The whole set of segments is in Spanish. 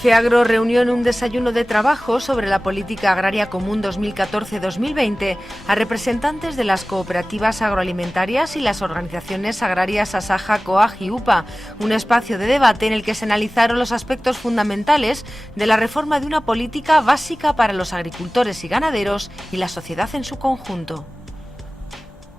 FEAGRO reunió en un desayuno de trabajo sobre la Política Agraria Común 2014-2020 a representantes de las cooperativas agroalimentarias y las organizaciones agrarias Asaja, COAG y UPA, un espacio de debate en el que se analizaron los aspectos fundamentales de la reforma de una política básica para los agricultores y ganaderos y la sociedad en su conjunto.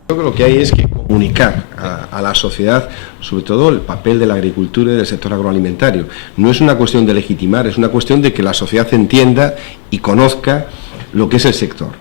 Creo que lo que hay es que comunicar a la sociedad, sobre todo el papel de la agricultura y del sector agroalimentario. No es una cuestión de legitimar, es una cuestión de que la sociedad entienda y conozca lo que es el sector.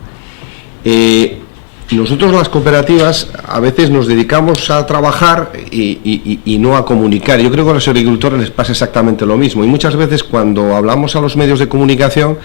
Nosotros las cooperativas a veces nos dedicamos a trabajar y no a comunicar. Yo creo que a los agricultores les pasa exactamente lo mismo. Y muchas veces cuando hablamos a los medios de comunicación,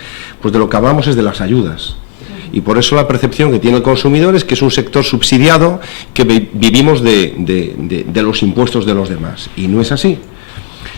pues de lo que hablamos es de las ayudas. Y por eso la percepción que tiene el consumidor es que es un sector subsidiado, que vivimos de los impuestos de los demás. Y no es así.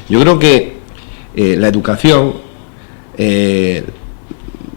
Yo creo que la educación,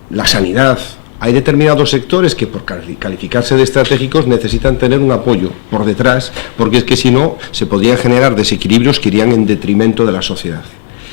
la sanidad, hay determinados sectores que por calificarse de estratégicos necesitan tener un apoyo por detrás, porque es que si no se podrían generar desequilibrios que irían en detrimento de la sociedad.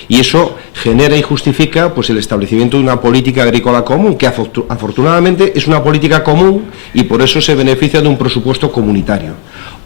Y eso genera y justifica pues el establecimiento de una política agrícola común, que afortunadamente es una política común y por eso se beneficia de un presupuesto comunitario.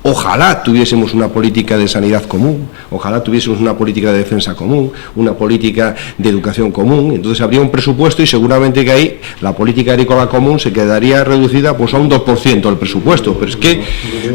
Ojalá tuviésemos una política de sanidad común, ojalá tuviésemos una política de defensa común, una política de educación común, entonces habría un presupuesto y seguramente que ahí la política agrícola común se quedaría reducida pues a un 2% del presupuesto, pero es que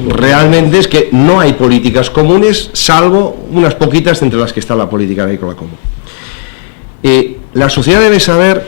realmente es que no hay políticas comunes salvo unas poquitas entre las que está la política agrícola común. La sociedad debe saber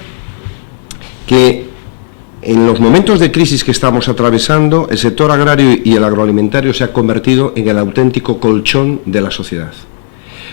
que en los momentos de crisis que estamos atravesando, el sector agrario y el agroalimentario se ha convertido en el auténtico colchón de la sociedad.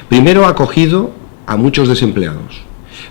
Primero ha acogido a muchos desempleados.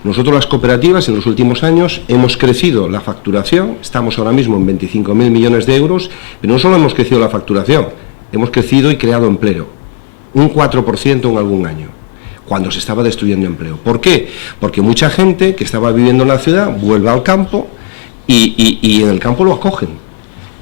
Nosotros las cooperativas en los últimos años hemos crecido la facturación, estamos ahora mismo en 25.000 millones de euros, pero no solo hemos crecido la facturación, hemos crecido y creado empleo, un 4% en algún año, cuando se estaba destruyendo empleo. ¿Por qué? Porque mucha gente que estaba viviendo en la ciudad vuelve al campo y en el campo lo acogen.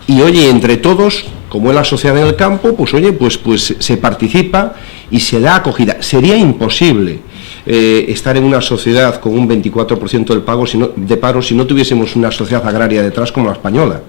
Y oye, entre todos, como es la sociedad en el campo, pues oye, pues se participa y se da acogida. Sería imposible estar en una sociedad con un 24% de paro si no tuviésemos una sociedad agraria detrás como la española.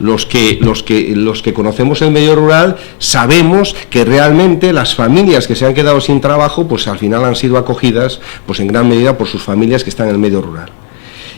Los que conocemos el medio rural sabemos que realmente las familias que se han quedado sin trabajo, pues al final han sido acogidas pues en gran medida por sus familias que están en el medio rural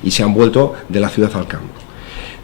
y se han vuelto de la ciudad al campo.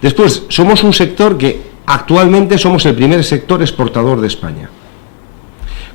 Después, somos un sector que actualmente somos el primer sector exportador de España,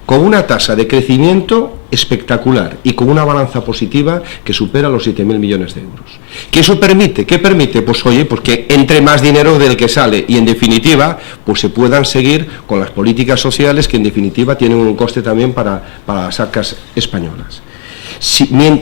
con una tasa de crecimiento espectacular y con una balanza positiva que supera los 7.000 millones de euros. ¿Qué eso permite? ¿Qué permite? Pues oye, pues que entre más dinero del que sale y en definitiva pues se puedan seguir con las políticas sociales que en definitiva tienen un coste también para las arcas españolas.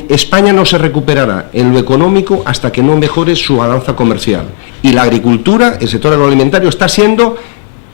España no se recuperará en lo económico hasta que no mejore su balanza comercial. Y la agricultura, el sector agroalimentario, está siendo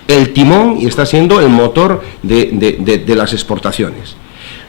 el timón y está siendo el motor de las exportaciones.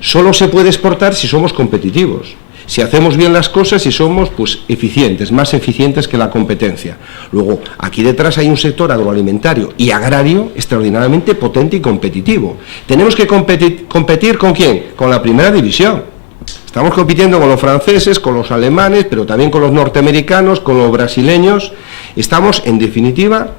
Solo se puede exportar si somos competitivos, si hacemos bien las cosas y somos pues eficientes, más eficientes que la competencia. Luego, aquí detrás hay un sector agroalimentario y agrario extraordinariamente potente y competitivo. Tenemos que competir ¿con quién? Con la primera división. Estamos compitiendo con los franceses, con los alemanes, pero también con los norteamericanos, con los brasileños. Estamos, en definitiva,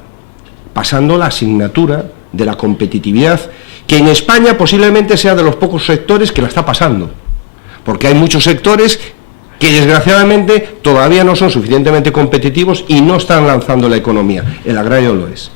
pasando la asignatura de la competitividad, que en España posiblemente sea de los pocos sectores que la está pasando, porque hay muchos sectores que desgraciadamente todavía no son suficientemente competitivos y no están lanzando la economía. El agrario lo es.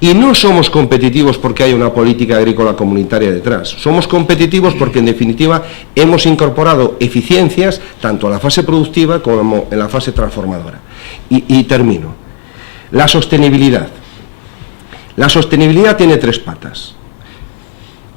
Y no somos competitivos porque hay una política agrícola comunitaria detrás. Somos competitivos porque, en definitiva, hemos incorporado eficiencias tanto a la fase productiva como en la fase transformadora. Y termino. La sostenibilidad. La sostenibilidad tiene tres patas.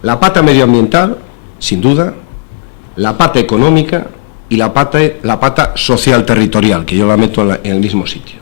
La pata medioambiental, sin duda, la pata económica y la pata social territorial, que yo la meto en el mismo sitio.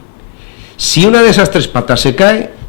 Si una de esas tres patas se cae,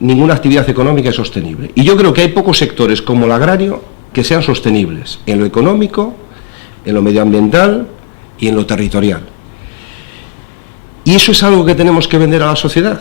ninguna actividad económica es sostenible. Y yo creo que hay pocos sectores como el agrario que sean sostenibles en lo económico, en lo medioambiental y en lo territorial. Y eso es algo que tenemos que vender a la sociedad.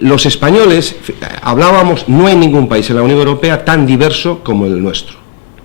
Los españoles, hablábamos, no hay ningún país en la Unión Europea tan diverso como el nuestro,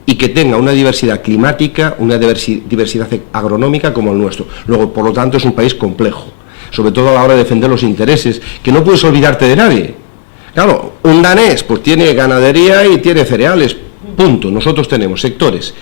y que tenga una diversidad climática, una diversidad agronómica como el nuestro. Luego, por lo tanto, es un país complejo, sobre todo a la hora de defender los intereses, que no puedes olvidarte de nadie. Claro, un danés pues tiene ganadería y tiene cereales, punto. Nosotros tenemos sectores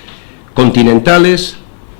continentales,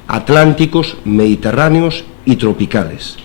atlánticos, mediterráneos y tropicales.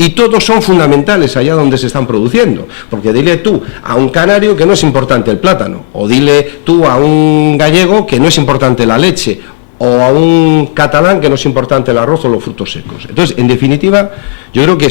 Y todos son fundamentales allá donde se están produciendo, porque dile tú a un canario que no es importante el plátano, o dile tú a un gallego que no es importante la leche, o a un catalán que no es importante el arroz o los frutos secos. Entonces, en definitiva, yo creo que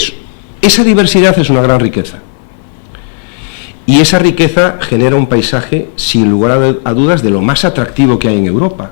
esa diversidad es una gran riqueza. Y esa riqueza genera un paisaje, sin lugar a dudas, de lo más atractivo que hay en Europa.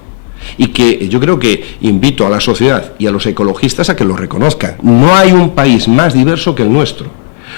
Y que yo creo que invito a la sociedad y a los ecologistas a que lo reconozcan. No hay un país más diverso que el nuestro,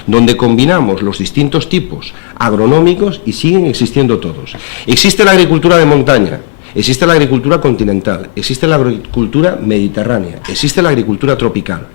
donde combinamos los distintos tipos agronómicos y siguen existiendo todos. Existe la agricultura de montaña, existe la agricultura continental, existe la agricultura mediterránea, existe la agricultura tropical.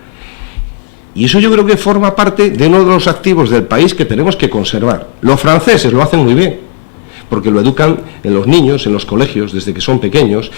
Y eso yo creo que forma parte de uno de los activos del país que tenemos que conservar. Los franceses lo hacen muy bien, porque lo educan en los niños, en los colegios, desde que son pequeños.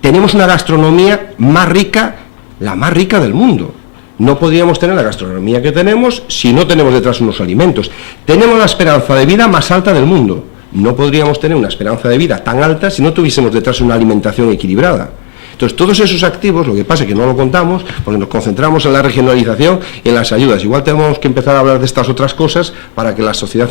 Tenemos una gastronomía más rica, la más rica del mundo. No podríamos tener la gastronomía que tenemos si no tenemos detrás unos alimentos. Tenemos la esperanza de vida más alta del mundo. No podríamos tener una esperanza de vida tan alta si no tuviésemos detrás una alimentación equilibrada. Entonces, todos esos activos, lo que pasa es que no lo contamos, porque nos concentramos en la regionalización y en las ayudas. Igual tenemos que empezar a hablar de estas otras cosas para que la sociedad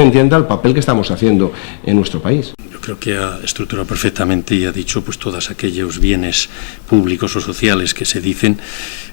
entienda el papel que estamos haciendo en nuestro país. Yo creo que ha estructurado perfectamente y ha dicho pues todos aquellos bienes públicos o sociales que se dicen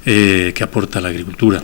que aporta la agricultura.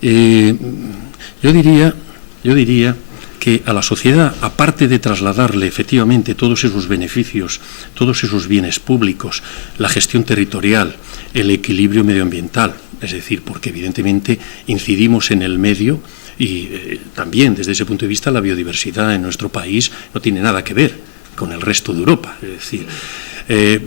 Yo diría que a la sociedad, aparte de trasladarle efectivamente todos esos beneficios, todos esos bienes públicos, la gestión territorial, el equilibrio medioambiental, es decir, porque evidentemente incidimos en el medio y también desde ese punto de vista la biodiversidad en nuestro país no tiene nada que ver con el resto de Europa, es decir,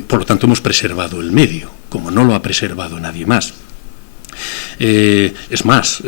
por lo tanto hemos preservado el medio, como no lo ha preservado nadie más. Es más,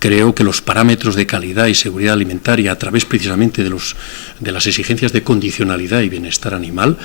creo que los parámetros de calidad y seguridad alimentaria a través precisamente de las exigencias de condicionalidad y bienestar animal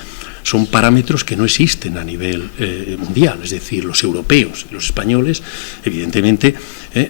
son parámetros que no existen a nivel mundial, es decir, los europeos y los españoles, evidentemente,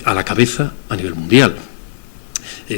a la cabeza a nivel mundial.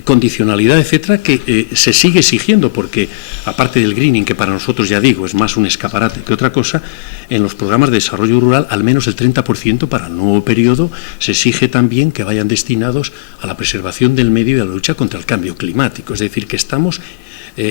Condicionalidad, etcétera, que se sigue exigiendo porque, aparte del greening, que para nosotros, ya digo, es más un escaparate que otra cosa, en los programas de desarrollo rural, al menos el 30% para el nuevo periodo, se exige también que vayan destinados a la preservación del medio y a la lucha contra el cambio climático. Es decir, que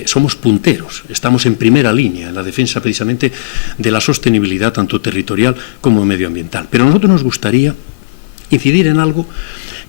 somos punteros, estamos en primera línea en la defensa precisamente de la sostenibilidad tanto territorial como medioambiental. Pero a nosotros nos gustaría incidir en algo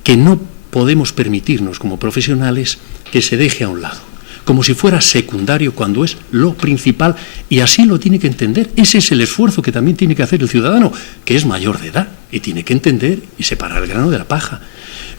que no podemos permitirnos como profesionales que se deje a un lado, como si fuera secundario cuando es lo principal, y así lo tiene que entender. Ese es el esfuerzo que también tiene que hacer el ciudadano, que es mayor de edad, y tiene que entender y separar el grano de la paja.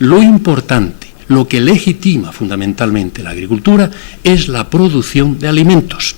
Lo importante, lo que legitima fundamentalmente la agricultura, es la producción de alimentos.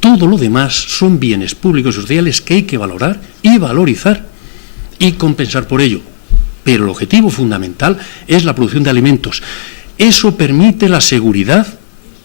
Todo lo demás son bienes públicos y sociales que hay que valorar y valorizar y compensar por ello. Pero el objetivo fundamental es la producción de alimentos. Eso permite la seguridad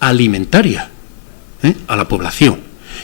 alimentaria a la población.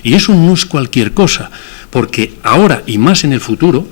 Y eso no es cualquier cosa, porque ahora y más en el futuro,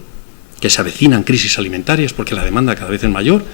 que se avecinan crisis alimentarias porque la demanda cada vez es mayor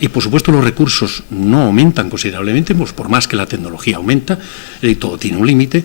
y por supuesto los recursos no aumentan considerablemente, pues por más que la tecnología aumenta, todo tiene un límite,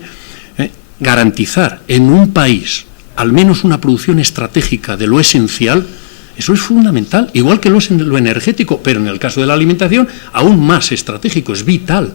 garantizar en un país al menos una producción estratégica de lo esencial. Eso es fundamental, igual que lo es en lo energético, pero en el caso de la alimentación aún más estratégico, es vital.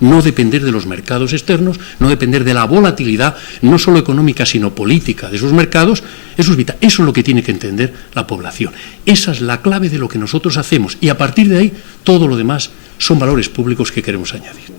No depender de los mercados externos, no depender de la volatilidad, no solo económica, sino política de esos mercados, eso es vital. Eso es lo que tiene que entender la población. Esa es la clave de lo que nosotros hacemos y a partir de ahí todo lo demás son valores públicos que queremos añadir.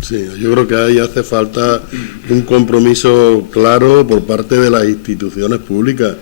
Sí, yo creo que ahí hace falta un compromiso claro por parte de las instituciones públicas,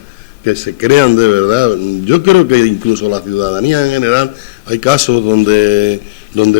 que se crean de verdad. Yo creo que incluso la ciudadanía en general, hay casos donde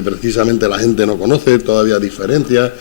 precisamente la gente no conoce todavía diferencias.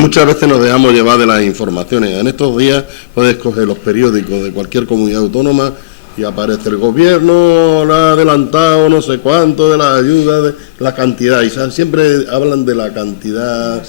Muchas veces nos dejamos llevar de las informaciones. En estos días puedes coger los periódicos de cualquier comunidad autónoma y aparece el gobierno ha adelantado no sé cuánto de las ayudas, de la cantidad, y siempre hablan de la cantidad,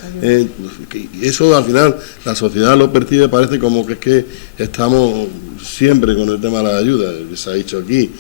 eso al final la sociedad lo percibe, parece como que es que estamos siempre con el tema de las ayudas, que se ha dicho aquí,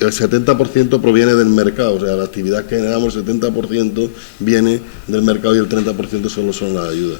el 70% proviene del mercado, o sea, la actividad que generamos, el 70% viene del mercado y el 30% solo son las ayudas.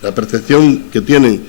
La percepción que tienen,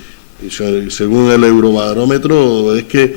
según el Eurobarómetro, es que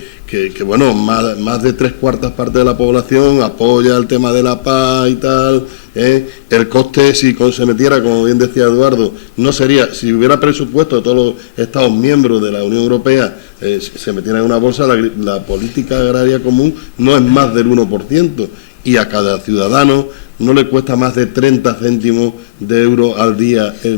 bueno, más de 3/4 partes de la población apoya el tema de la paz y tal. El coste, si se metiera, como bien decía Eduardo, no sería, si hubiera presupuesto de todos los Estados miembros de la Unión Europea, se metiera en una bolsa, la política agraria común no es más del 1%, y a cada ciudadano no le cuesta más de 30 céntimos de euro al día el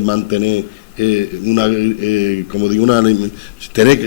mantener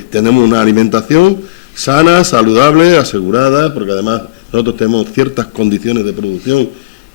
tenemos una alimentación sana, saludable, asegurada, porque además nosotros tenemos ciertas condiciones de producción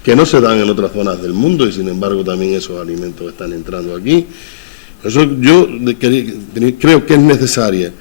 que no se dan en otras zonas del mundo, y sin embargo también esos alimentos están entrando aquí. Eso yo creo que es necesaria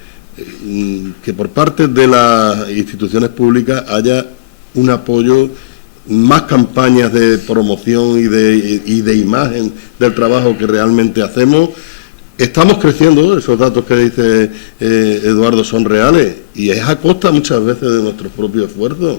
que por parte de las instituciones públicas haya un apoyo, más campañas de promoción y de imagen del trabajo que realmente hacemos. Estamos creciendo, esos datos que dice Eduardo son reales, y es a costa muchas veces de nuestros propios esfuerzos,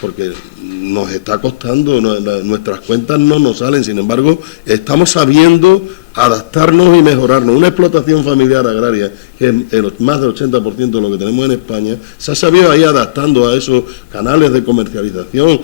porque nos está costando, nuestras cuentas no nos salen, sin embargo, estamos sabiendo adaptarnos y mejorarnos. Una explotación familiar agraria, que es más del 80% de lo que tenemos en España, se ha sabido ahí adaptando a esos canales de comercialización.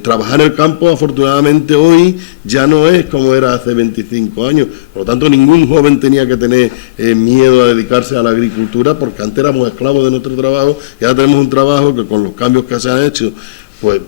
Trabajar en el campo, afortunadamente, hoy ya no es como era hace 25 años. Por lo tanto, ningún joven tenía que tener miedo a dedicarse a la agricultura, porque antes éramos esclavos de nuestro trabajo, y ahora tenemos un trabajo que, con los cambios que se han hecho, pues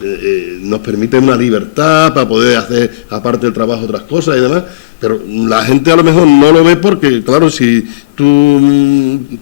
nos permite una libertad para poder hacer, aparte del trabajo, otras cosas y demás, pero la gente a lo mejor no lo ve, porque, claro, si tu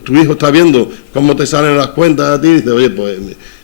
hijo está viendo cómo te salen las cuentas a ti, dice, oye, pues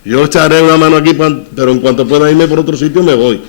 yo echaré una mano aquí, pero en cuanto pueda irme por otro sitio me voy.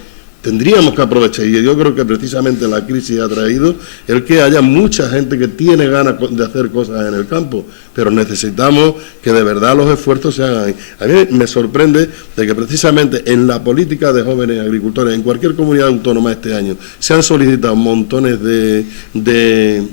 Tendríamos que aprovechar, y yo creo que precisamente la crisis ha traído el que haya mucha gente que tiene ganas de hacer cosas en el campo, pero necesitamos que de verdad los esfuerzos se hagan. A mí me sorprende de que precisamente en la política de jóvenes agricultores, en cualquier comunidad autónoma este año, se han solicitado montones de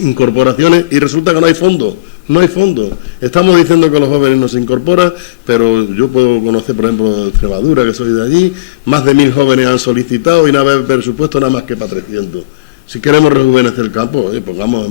incorporaciones y resulta que no hay fondos. No hay fondos. Estamos diciendo que los jóvenes no se incorporan, pero yo puedo conocer, por ejemplo, Extremadura, que soy de allí, más de 1000 jóvenes han solicitado y no hay presupuesto nada más que para 300. Si queremos rejuvenecer el campo, pongamos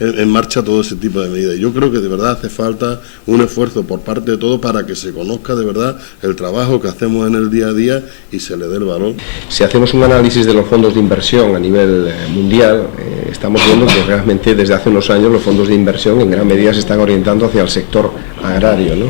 en marcha todo ese tipo de medidas. Yo creo que de verdad hace falta un esfuerzo por parte de todos para que se conozca de verdad el trabajo que hacemos en el día a día y se le dé el valor. Si hacemos un análisis de los fondos de inversión a nivel mundial, estamos viendo que realmente desde hace unos años los fondos de inversión en gran medida se están orientando hacia el sector agrario, ¿no?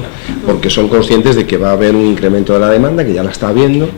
Porque son conscientes de que va a haber un incremento de la demanda, que ya la está habiendo,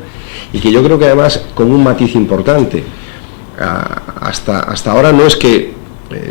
y que yo creo que además con un matiz importante. Hasta ahora no es que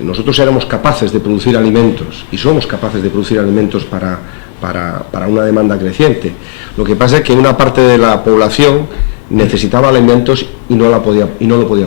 nosotros éramos capaces de producir alimentos, y somos capaces de producir alimentos para una demanda creciente. Lo que pasa es que una parte de la población necesitaba alimentos y no lo podía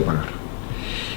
pagar.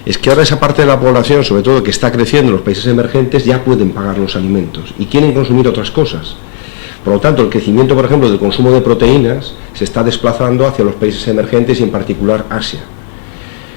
Es que ahora esa parte de la población, sobre todo que está creciendo en los países emergentes, ya pueden pagar los alimentos y quieren consumir otras cosas. Por lo tanto, el crecimiento, por ejemplo, del consumo de proteínas se está desplazando hacia los países emergentes y en particular Asia.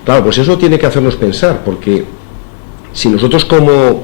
Claro, pues eso tiene que hacernos pensar, porque si nosotros como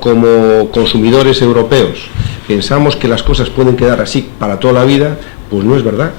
consumidores europeos pensamos que las cosas pueden quedar así para toda la vida, pues no es verdad.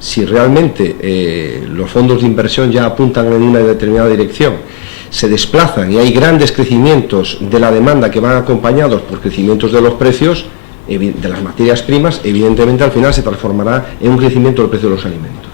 Si realmente los fondos de inversión ya apuntan en una determinada dirección, se desplazan y hay grandes crecimientos de la demanda que van acompañados por crecimientos de los precios de las materias primas, evidentemente al final se transformará en un crecimiento del precio de los alimentos.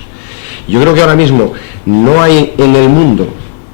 Yo creo que ahora mismo no hay en el mundo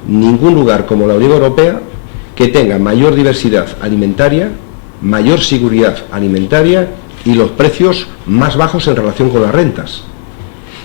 ningún lugar como la Unión Europea que tenga mayor diversidad alimentaria, mayor seguridad alimentaria y los precios más bajos en relación con las rentas.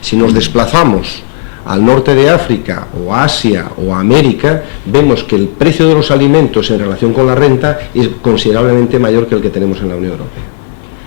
Si nos desplazamos al norte de África o a Asia o a América, vemos que el precio de los alimentos en relación con la renta es considerablemente mayor que el que tenemos en la Unión Europea.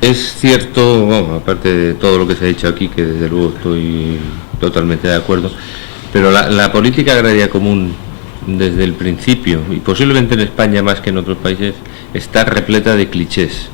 Es cierto, bueno, aparte de todo lo que se ha dicho aquí, que desde luego estoy totalmente de acuerdo, pero la política agraria común desde el principio, y posiblemente en España más que en otros países, está repleta de clichés.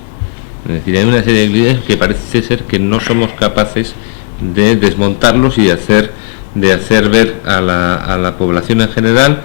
Es decir, hay una serie de criterios que parece ser que no somos capaces de desmontarlos y de hacer ver a la población en general,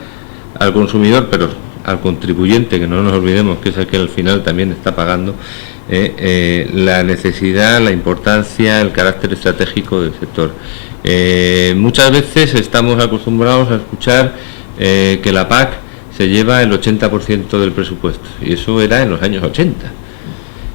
al consumidor, pero al contribuyente, que no nos olvidemos que es el que al final también está pagando, la necesidad, la importancia, el carácter estratégico del sector. Muchas veces estamos acostumbrados a escuchar que la PAC se lleva el 80% del presupuesto, y eso era en los años 80.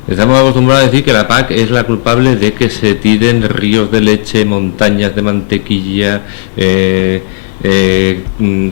Estamos acostumbrados a decir que la PAC es la culpable de que se tiren ríos de leche, montañas de mantequilla,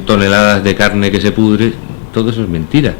toneladas de carne que se pudre. Todo eso es mentira.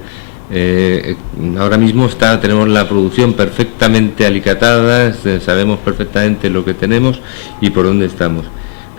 Ahora mismo tenemos la producción perfectamente alicatada, sabemos perfectamente lo que tenemos y por dónde estamos.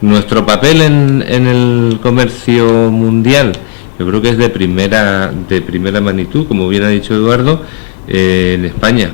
Nuestro papel en el comercio mundial, yo creo que es de primera magnitud, como bien ha dicho Eduardo. En España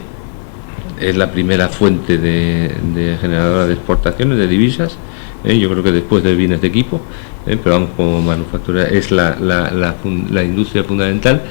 es la primera fuente de generadora de exportaciones de divisas, yo creo que después de bienes de equipo, pero vamos, como manufactura es la industria fundamental.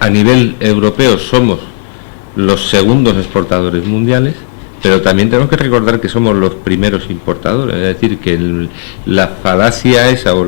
A nivel europeo somos los segundos exportadores mundiales, pero también tenemos que recordar que somos los primeros importadores, es decir, que la falacia esa o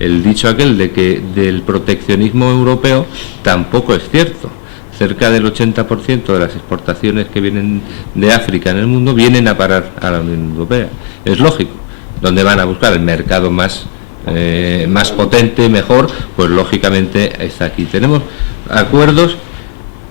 el dicho aquel de que del proteccionismo europeo tampoco es cierto. Cerca del 80% de las exportaciones que vienen de África en el mundo vienen a parar a la Unión Europea. Es lógico. ¿Dónde van a buscar el mercado más potente, mejor? Pues lógicamente está aquí. Tenemos acuerdos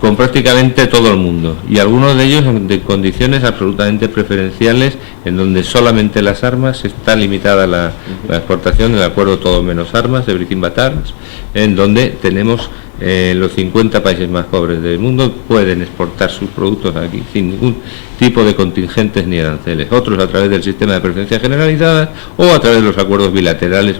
con prácticamente todo el mundo y algunos de ellos de condiciones absolutamente preferenciales, en donde solamente las armas está limitada la exportación, el acuerdo todo menos armas de Everything But Arms, en donde tenemos los 50 países más pobres del mundo pueden exportar sus productos aquí sin ningún tipo de contingentes ni aranceles, otros a través del sistema de preferencias generalizadas o a través de los acuerdos bilaterales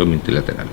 o multilaterales.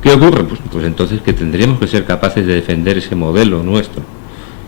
¿Qué ocurre? Pues entonces que tendríamos que ser capaces de defender ese modelo nuestro.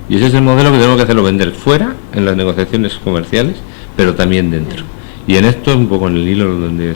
Y ese es el modelo que tenemos que hacerlo vender fuera, en las negociaciones comerciales, pero también dentro. Y en esto, un poco en el hilo donde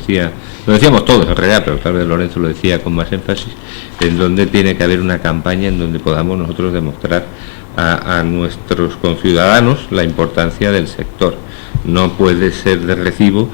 lo decíamos todos en realidad, pero tal vez Lorenzo lo decía con más énfasis, en donde tiene que haber una campaña en donde podamos nosotros demostrar a nuestros conciudadanos la importancia del sector. No puede ser de recibo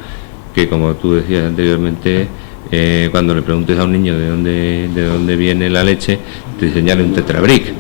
que, como tú decías anteriormente, cuando le preguntes a un niño de dónde viene la leche, te señale un Tetrabric.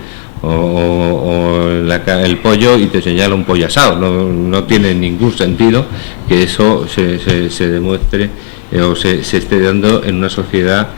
O el pollo y te señala un pollo asado. No tiene ningún sentido que eso se demuestre o se esté dando en una sociedad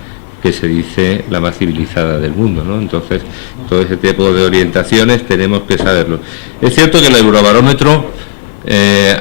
que se dice la más civilizada del mundo, ¿no? Entonces, todo ese tipo de orientaciones tenemos que saberlo. Es cierto que el Eurobarómetro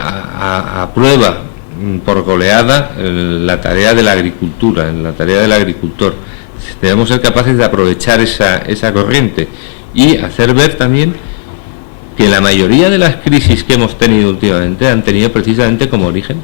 aprueba por goleada la tarea de la agricultura, la tarea del agricultor. Debemos ser capaces de aprovechar esa corriente y hacer ver también que la mayoría de las crisis que hemos tenido últimamente han tenido precisamente como origen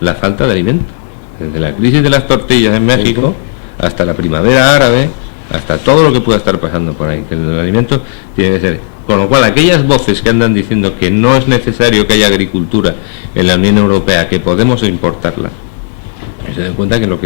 la falta de alimento. Desde la crisis de las tortillas en México hasta la primavera árabe, hasta todo lo que pueda estar pasando por ahí, que el alimento tiene que ser. Con lo cual, aquellas voces que andan diciendo que no es necesario que haya agricultura en la Unión Europea, que podemos importarla, se den cuenta que lo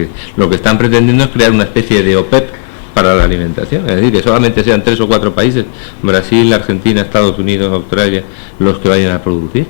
que están pretendiendo es crear una especie de OPEP para la alimentación, es decir, que solamente sean 3 o 4 países, Brasil, Argentina, Estados Unidos, Australia, los que vayan a producir.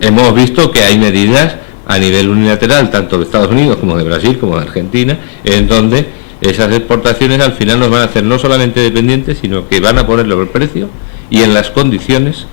Hemos visto que hay medidas a nivel unilateral, tanto de Estados Unidos como de Brasil, como de Argentina, en donde esas exportaciones al final nos van a hacer no solamente dependientes, sino que van a ponerlo el precio y en las condiciones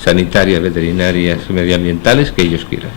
sanitarias, veterinarias, medioambientales que ellos quieran.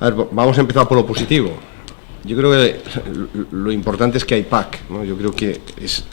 A ver, vamos a empezar por lo positivo. Yo creo que lo importante es que hay PAC, ¿no? Yo creo que es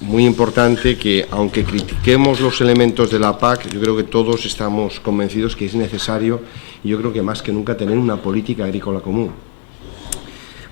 muy importante que, aunque critiquemos los elementos de la PAC, yo creo que todos estamos convencidos que es necesario, y yo creo que más que nunca, tener una política agrícola común.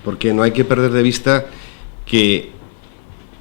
Porque no hay que perder de vista que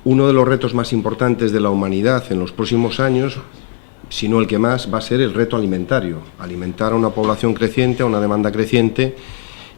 uno de los retos más importantes de la humanidad en los próximos años, si no el que más, va a ser el reto alimentario. Alimentar a una población creciente, a una demanda creciente,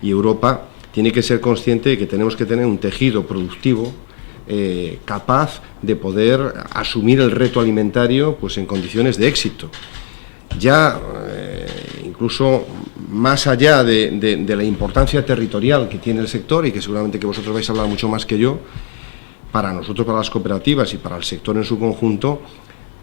y Europa tiene que ser consciente de que tenemos que tener un tejido productivo capaz de poder asumir el reto alimentario pues en condiciones de éxito. Ya incluso más allá de la importancia territorial que tiene el sector, y que seguramente que vosotros vais a hablar mucho más que yo, para nosotros, para las cooperativas y para el sector en su conjunto,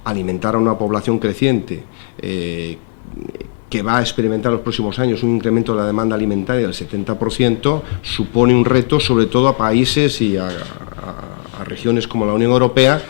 alimentar a una población creciente que va a experimentar en los próximos años un incremento de la demanda alimentaria del 70%, supone un reto sobre todo a países y a regiones como la Unión Europea,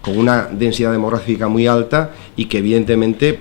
con una densidad demográfica muy alta y que evidentemente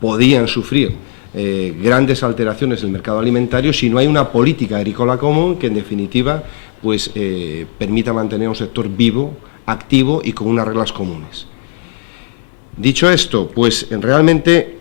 podían sufrir grandes alteraciones en el mercado alimentario si no hay una política agrícola común que en definitiva pues permita mantener un sector vivo, activo y con unas reglas comunes. Dicho esto, pues realmente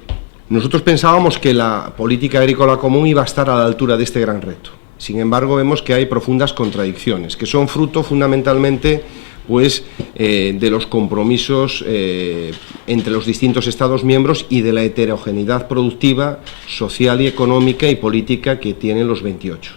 nosotros pensábamos que la política agrícola común iba a estar a la altura de este gran reto. Sin embargo, vemos que hay profundas contradicciones, que son fruto fundamentalmente pues, de los compromisos entre los distintos Estados miembros y de la heterogeneidad productiva, social y económica y política que tienen los 28.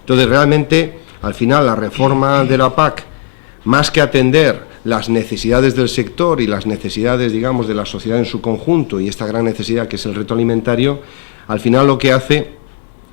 Entonces, realmente, al final, la reforma de la PAC, más que atender las necesidades del sector y las necesidades, digamos, de la sociedad en su conjunto y esta gran necesidad que es el reto alimentario, al final lo que hace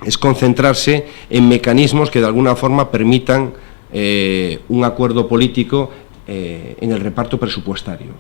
es concentrarse en mecanismos que de alguna forma permitan un acuerdo político en el reparto presupuestario.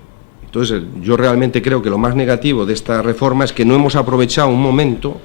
Entonces, yo realmente creo que lo más negativo de esta reforma es que no hemos aprovechado un momento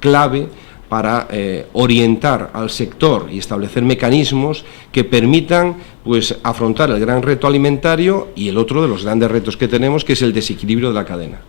clave para orientar al sector y establecer mecanismos que permitan pues, afrontar el gran reto alimentario y el otro de los grandes retos que tenemos, que es el desequilibrio de la cadena.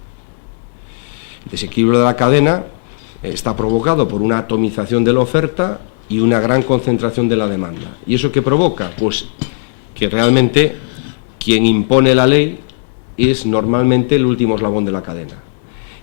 El desequilibrio de la cadena está provocado por una atomización de la oferta y una gran concentración de la demanda. ¿Y eso qué provoca? Pues que realmente quien impone la ley es normalmente el último eslabón de la cadena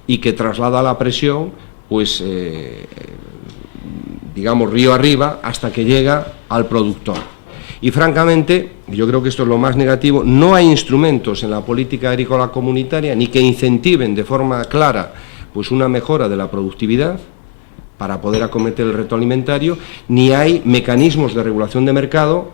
y que traslada la presión pues digamos río arriba hasta que llega al productor. Y francamente, yo creo que esto es lo más negativo, no hay instrumentos en la política agrícola comunitaria ni que incentiven de forma clara pues una mejora de la productividad para poder acometer el reto alimentario, ni hay mecanismos de regulación de mercado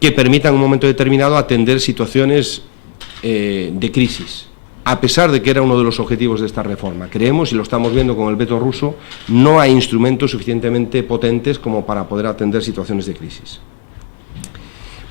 que permitan en un momento determinado atender situaciones de crisis. A pesar de que era uno de los objetivos de esta reforma. Creemos, y lo estamos viendo con el veto ruso, no hay instrumentos suficientemente potentes como para poder atender situaciones de crisis.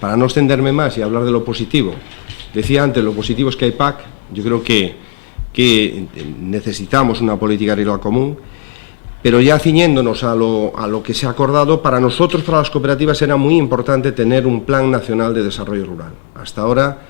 Para no extenderme más y hablar de lo positivo, decía antes, lo positivo es que hay PAC, yo creo que necesitamos una política agrícola común, pero ya ciñéndonos a lo que se ha acordado, para nosotros, para las cooperativas, era muy importante tener un Plan Nacional de Desarrollo Rural. Hasta ahora,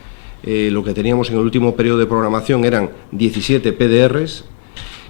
lo que teníamos en el último periodo de programación eran 17 PDRs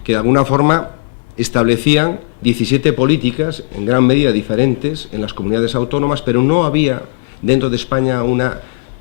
que de alguna forma establecían 17 políticas en gran medida diferentes en las comunidades autónomas, pero no había dentro de España una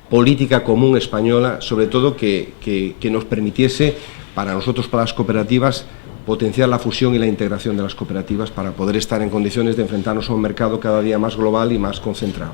política común española, sobre todo que nos permitiese para nosotros, para las cooperativas, potenciar la fusión y la integración de las cooperativas para poder estar en condiciones de enfrentarnos a un mercado cada día más global y más concentrado.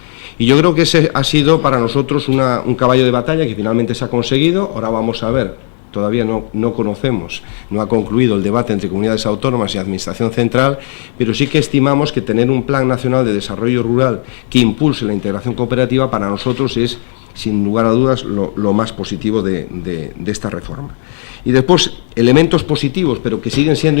Y yo creo que ese ha sido para nosotros un caballo de batalla que finalmente se ha conseguido. Ahora vamos a ver, todavía no conocemos, no ha concluido el debate entre comunidades autónomas y Administración Central, pero sí que estimamos que tener un Plan Nacional de Desarrollo Rural que impulse la integración cooperativa para nosotros es, sin lugar a dudas, lo más positivo de esta reforma. Y después, elementos positivos, pero que siguen siendo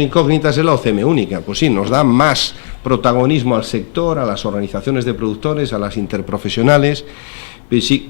incógnitas, es la OCM única. Pues sí, nos da más protagonismo al sector, a las organizaciones de productores, a las interprofesionales,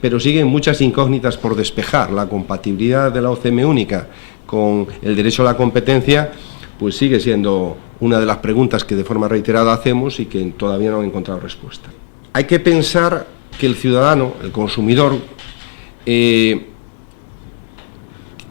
pero siguen muchas incógnitas por despejar. La compatibilidad de la OCM única con el derecho a la competencia, pues sigue siendo una de las preguntas que de forma reiterada hacemos y que todavía no han encontrado respuesta. Hay que pensar que el ciudadano, el consumidor,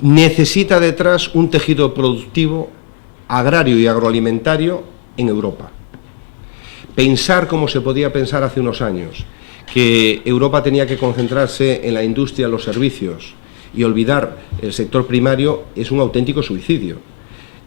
necesita detrás un tejido productivo agrario y agroalimentario en Europa. Pensar como se podía pensar hace unos años, que Europa tenía que concentrarse en la industria, los servicios y olvidar el sector primario, es un auténtico suicidio.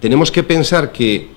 Tenemos que pensar que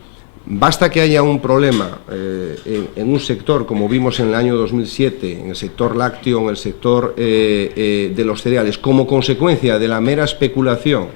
basta que haya un problema en un sector, como vimos en el año 2007, en el sector lácteo, en el sector de los cereales, como consecuencia de la mera especulación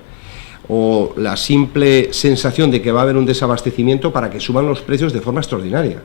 o la simple sensación de que va a haber un desabastecimiento para que suban los precios de forma extraordinaria.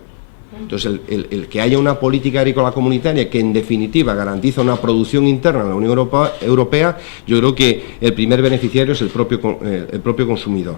Entonces, el que haya una política agrícola comunitaria que, en definitiva, garantiza una producción interna en la Unión Europea, yo creo que el primer beneficiario es el propio consumidor.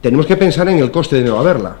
Tenemos que pensar en el coste de no haberla.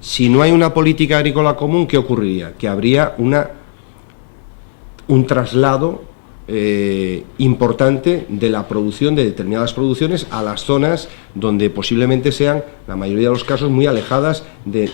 Si no hay una política agrícola común, ¿qué ocurriría? Que habría un traslado importante de la producción de determinadas producciones a las zonas donde posiblemente sean, la mayoría de los casos, muy alejadas de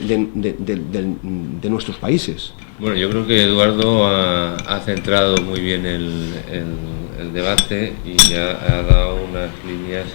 nuestros países. Bueno, yo creo que Eduardo ha centrado muy bien el debate y ha dado unas líneas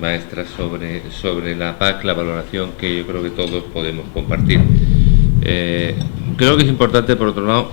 maestras sobre la PAC, la valoración que yo creo que todos podemos compartir. Creo que es importante, por otro lado,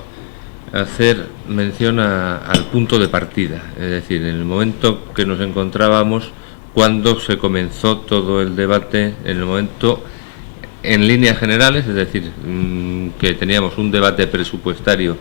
hacer mención al punto de partida, es decir, en el momento que nos encontrábamos cuando se comenzó todo el debate, en el momento, en líneas generales, es decir, que teníamos un debate presupuestario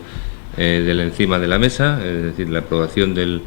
encima de la mesa, es decir, la aprobación del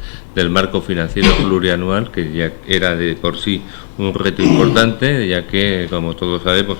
marco financiero plurianual, que ya era de por sí un reto importante, ya que, como todos sabemos,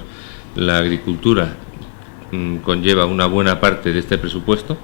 la agricultura conlleva una buena parte de este presupuesto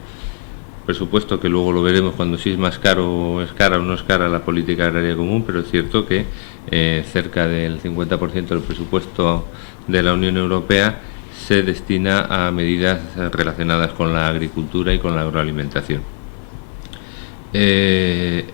que luego lo veremos cuando si es más caro o es cara o no es cara la política agraria común, pero es cierto que cerca del 50% del presupuesto de la Unión Europea se destina a medidas relacionadas con la agricultura y con la agroalimentación. Es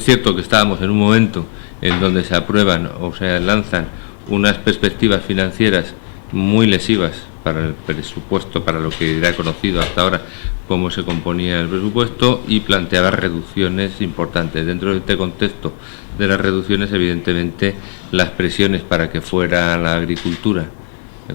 cierto que estábamos en un momento en donde se aprueban o se lanzan unas perspectivas financieras muy lesivas para el presupuesto, para lo que era conocido hasta ahora cómo se componía el presupuesto, y planteaba reducciones importantes. Dentro de este contexto de las reducciones, evidentemente, las presiones para que fuera la agricultura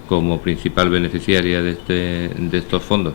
como principal beneficiaria de estos fondos,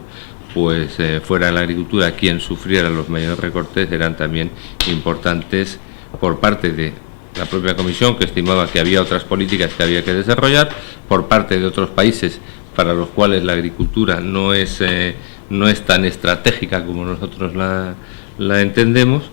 pues fuera la agricultura quien sufriera los mayores recortes, eran también importantes por parte de la propia Comisión, que estimaba que había otras políticas que había que desarrollar, por parte de otros países para los cuales la agricultura no es tan estratégica como nosotros la entendemos,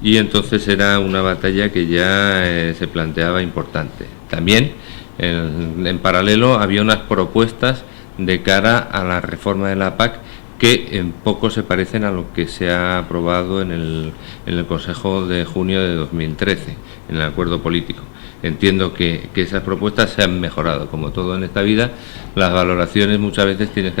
y entonces era una batalla que ya se planteaba importante. También, en paralelo, había unas propuestas de cara a la reforma de la PAC que en poco se parecen a lo que se ha aprobado en el Consejo de junio de 2013, en el acuerdo político. Entiendo que esas propuestas se han mejorado. Como todo en esta vida, las valoraciones muchas veces tienes que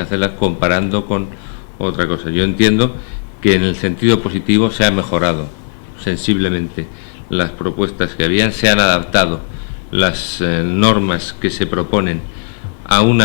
hacerlas comparando con otra cosa. Yo entiendo que en el sentido positivo se han mejorado sensiblemente las propuestas que habían, se han adaptado las normas que se proponen a un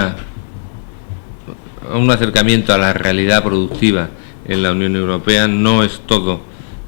acercamiento a la realidad productiva en la Unión Europea. No es todo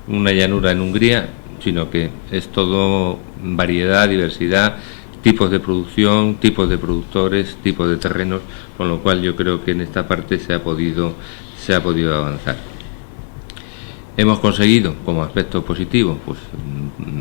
una llanura en Hungría, sino que es todo variedad, diversidad, tipos de producción, tipos de productores, tipos de terrenos, con lo cual yo creo que en esta parte se ha podido avanzar. Hemos conseguido, como aspecto positivo, pues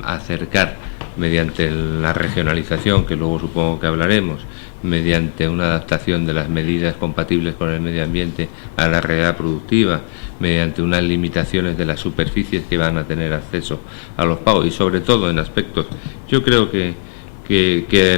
acercar mediante la regionalización, que luego supongo que hablaremos, mediante una adaptación de las medidas compatibles con el medio ambiente a la realidad productiva, mediante unas limitaciones de las superficies que van a tener acceso a los pagos, y sobre todo en aspectos, yo creo que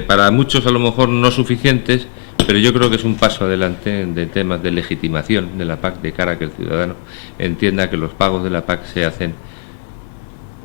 para muchos a lo mejor no suficientes, pero yo creo que es un paso adelante de temas de legitimación de la PAC, de cara a que el ciudadano entienda que los pagos de la PAC se hacen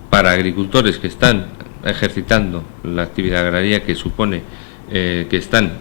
para agricultores que están ejercitando la actividad agraria, que supone que están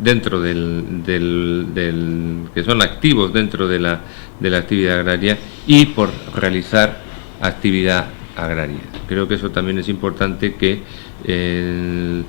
dentro que son activos dentro de la actividad agraria, y por realizar actividad agraria. Creo que eso también es importante, que en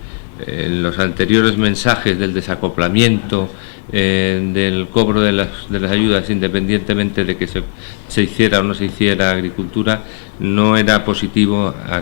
los anteriores mensajes del desacoplamiento, del cobro de las ayudas, independientemente de que se hiciera o no se hiciera agricultura, no era positivo a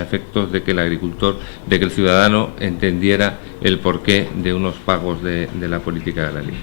efectos de que el ciudadano entendiera el porqué de unos pagos de la política agraria.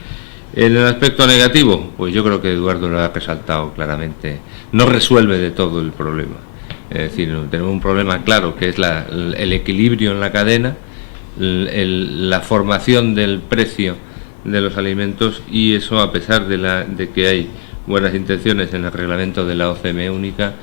En el aspecto negativo, pues yo creo que Eduardo lo ha resaltado claramente. No resuelve de todo el problema. Es decir, tenemos un problema claro, que es el equilibrio en la cadena, la formación del precio de los alimentos, y eso, a pesar de que hay buenas intenciones en el reglamento de la OCM única,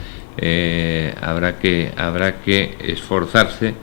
habrá que esforzarse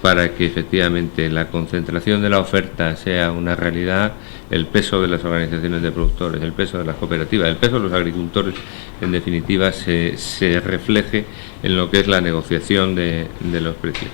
para que efectivamente la concentración de la oferta sea una realidad, el peso de las organizaciones de productores, el peso de las cooperativas, el peso de los agricultores, en definitiva, se refleje en lo que es la negociación de los precios.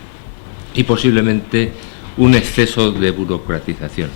Y posiblemente un exceso de burocratización.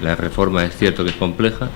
La reforma es cierto que es compleja,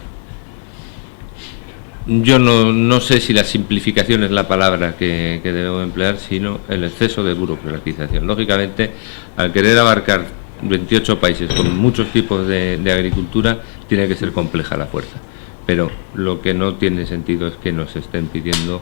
Yo no sé si la simplificación es la palabra que debemos emplear, sino el exceso de burocratización. Lógicamente, al querer abarcar 28 países con muchos tipos de agricultura, tiene que ser compleja la fuerza. Pero lo que no tiene sentido es que nos estén pidiendo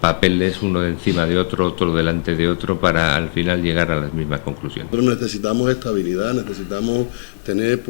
papeles uno encima de otro, otro delante de otro, para al final llegar a las mismas conclusiones. Nosotros necesitamos estabilidad, necesitamos tener,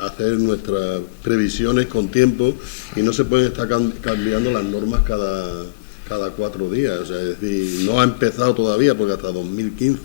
hacer nuestras previsiones con tiempo, y no se pueden estar cambiando las normas cada 4 días. O sea, es decir, no ha empezado todavía, porque hasta 2015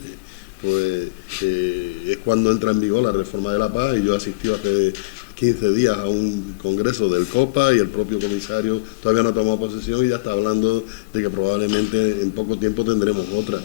es cuando entra en vigor la reforma de la paz, y yo he asistido hace 15 días a un congreso del COPA, y el propio comisario todavía no ha tomado posesión y ya está hablando de que probablemente en poco tiempo tendremos otra.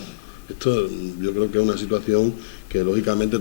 Esto yo creo que es una situación que lógicamente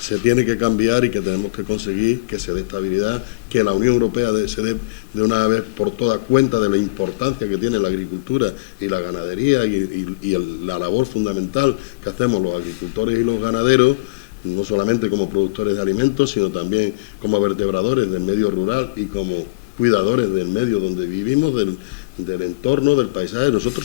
se tiene que cambiar, y que tenemos que conseguir que se dé estabilidad, que la Unión Europea se dé de una vez por todas cuenta de la importancia que tiene la agricultura y la ganadería, y la labor fundamental que hacemos los agricultores y los ganaderos, no solamente como productores de alimentos, sino también como vertebradores del medio rural y como cuidadores del medio donde vivimos, del entorno, del paisaje. Nosotros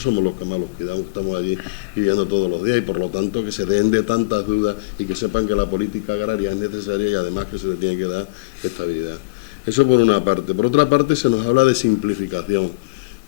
somos los que más los cuidamos, estamos allí viviendo todos los días, y por lo tanto que se den de tantas dudas y que sepan que la política agraria es necesaria, y además que se le tiene que dar estabilidad. Eso por una parte. Por otra parte, se nos habla de simplificación.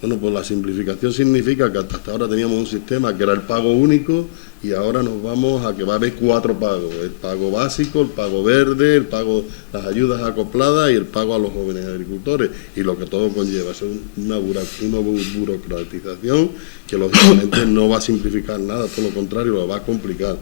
Bueno, pues la simplificación significa que hasta ahora teníamos un sistema que era el pago único, y ahora nos vamos a que va a haber 4 pagos: el pago básico, el pago verde, el pago, las ayudas acopladas y el pago a los jóvenes agricultores, y lo que todo conlleva. Es una burocratización que lógicamente no va a simplificar nada, todo lo contrario, lo va a complicar.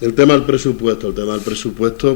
El tema del presupuesto,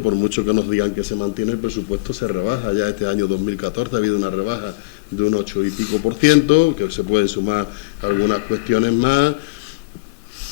por mucho que nos digan que se mantiene, el presupuesto se rebaja. Ya este año 2014 ha habido una rebaja de un 8 y pico %, que se pueden sumar algunas cuestiones más.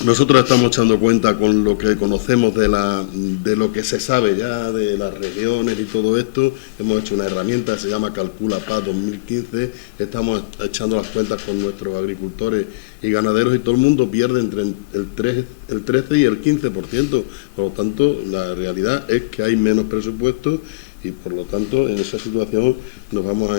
Nosotros estamos echando cuenta con lo que conocemos de lo que se sabe ya de las regiones y todo esto. Hemos hecho una herramienta que se llama Calcula Paz 2015. Estamos echando las cuentas con nuestros agricultores y ganaderos, y todo el mundo pierde entre el 13 y el 15%. Por lo tanto, la realidad es que hay menos presupuesto, y por lo tanto en esa situación nos vamos a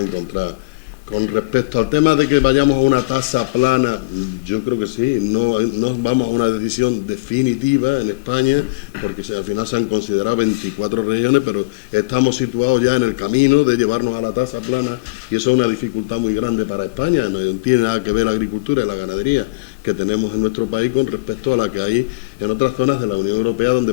encontrar. Con respecto al tema de que vayamos a una tasa plana, yo creo que sí, no vamos a una decisión definitiva en España, porque al final se han considerado 24 regiones, pero estamos situados ya en el camino de llevarnos a la tasa plana, y eso es una dificultad muy grande para España. No tiene nada que ver la agricultura y la ganadería que tenemos en nuestro país con respecto a la que hay en otras zonas de la Unión Europea, donde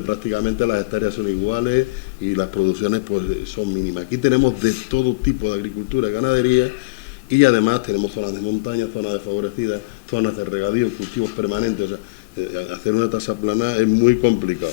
prácticamente las hectáreas son iguales y las producciones son mínimas. Aquí tenemos de todo tipo de agricultura y ganadería, y además tenemos zonas de montaña, zonas desfavorecidas, zonas de regadío, cultivos permanentes. O sea, hacer una tasa plana es muy complicado.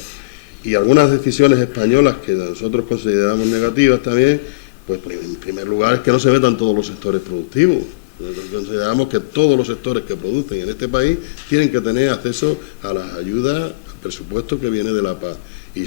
Y algunas decisiones españolas que nosotros consideramos negativas también, pues en primer lugar es que no se metan todos los sectores productivos. Nosotros consideramos que todos los sectores que producen en este país tienen que tener acceso a las ayudas, al presupuesto que viene de la PAC. Y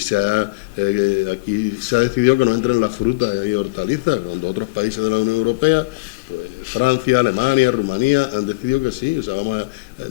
aquí se ha decidido que no entren las frutas y hortalizas, cuando otros países de la Unión Europea, pues Francia, Alemania, Rumanía, han decidido que sí. O sea,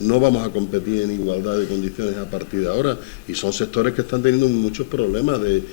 no vamos a competir en igualdad de condiciones a partir de ahora, y son sectores que están teniendo muchos problemas de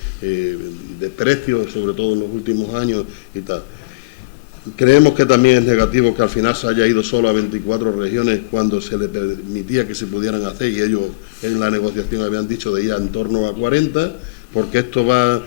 precios, sobre todo en los últimos años y tal. Creemos que también es negativo que al final se haya ido solo a 24 regiones cuando se le permitía que se pudieran hacer, y ellos en la negociación habían dicho de ir en torno a 40, porque esto va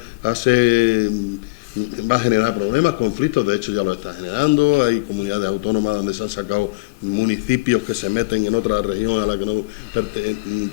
a generar problemas, conflictos. De hecho ya lo está generando. Hay comunidades autónomas donde se han sacado municipios que se meten en otra región a la que no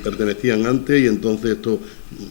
pertenecían antes, y entonces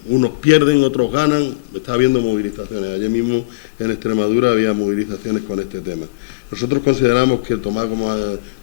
unos pierden, otros ganan. Está habiendo movilizaciones. Ayer mismo en Extremadura había movilizaciones con este tema. Nosotros consideramos que tomar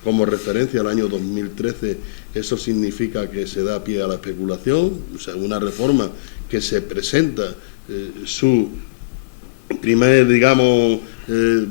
como referencia el año 2013, eso significa que se da pie a la especulación. O sea, una reforma que se presenta su primer,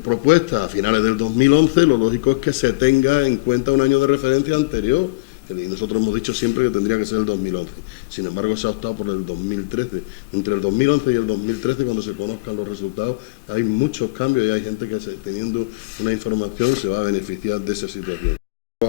propuesta a finales del 2011, lo lógico es que se tenga en cuenta un año de referencia anterior, y nosotros hemos dicho siempre que tendría que ser el 2011. Sin embargo, se ha optado por el 2013. Entre el 2011 y el 2013, cuando se conozcan los resultados, hay muchos cambios, y hay gente que teniendo una información se va a beneficiar de esa situación.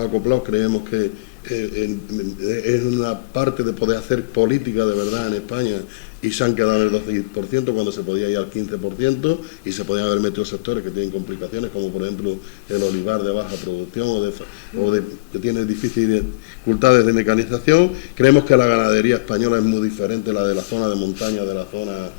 acoplados creemos que es una parte de poder hacer política de verdad en España, y se han quedado en el 12% cuando se podía ir al 15%, y se podían haber metido sectores que tienen complicaciones, como por ejemplo el olivar de baja producción que tiene dificultades de mecanización. Creemos que la ganadería española es muy diferente a la de la zona de montaña, de la zona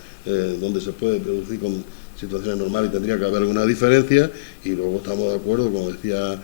donde se puede producir con situaciones normales, y tendría que haber alguna diferencia. Y luego estamos de acuerdo, como decía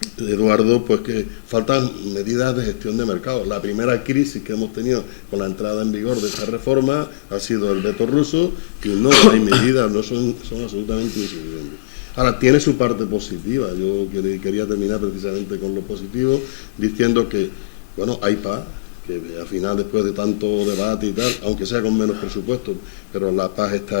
Eduardo, pues que faltan medidas de gestión de mercado. La primera crisis que hemos tenido con la entrada en vigor de esta reforma ha sido el veto ruso, y no hay medidas, no son absolutamente insuficientes. Ahora, tiene su parte positiva. Yo quería terminar precisamente con lo positivo, diciendo que, bueno, hay paz, que al final, después de tanto debate y tal, aunque sea con menos presupuesto, pero la paz está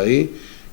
ahí,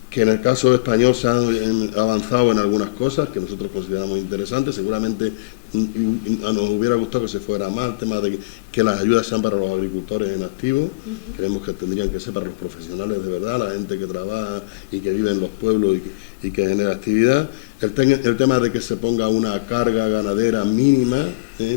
que en el caso español se han avanzado en algunas cosas que nosotros consideramos interesantes. Seguramente nos hubiera gustado que se fuera más el tema de que las ayudas sean para los agricultores en activo. Creemos que tendrían que ser para los profesionales de verdad, la gente que trabaja y que vive en los pueblos y que genera actividad. El tema de que se ponga una carga ganadera mínima,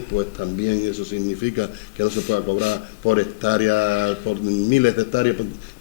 pues también eso significa que no se pueda cobrar por hectáreas, por miles de hectáreas,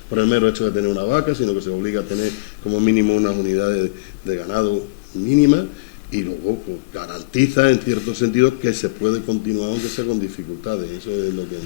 por el mero hecho de tener una vaca, sino que se obliga a tener como mínimo unas unidades de ganado mínimas, y luego pues, garantiza en cierto sentido que se puede continuar aunque sea con dificultades. Eso es lo que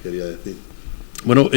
quería decir. Bueno,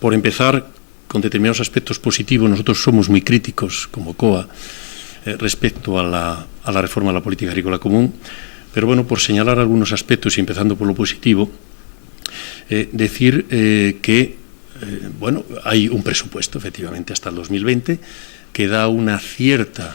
por empezar, con determinados aspectos positivos, nosotros somos muy críticos como COA respecto a la reforma de la política agrícola común, pero bueno, por señalar algunos aspectos y empezando por lo positivo, decir que bueno, hay un presupuesto, efectivamente, hasta el 2020, que da una cierta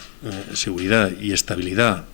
seguridad y estabilidad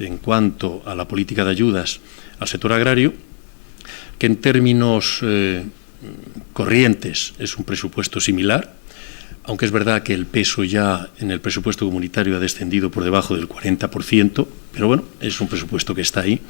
en cuanto a la política de ayudas al sector agrario, que en términos corrientes es un presupuesto similar, aunque es verdad que el peso ya en el presupuesto comunitario ha descendido por debajo del 40%, pero bueno, es un presupuesto que está ahí,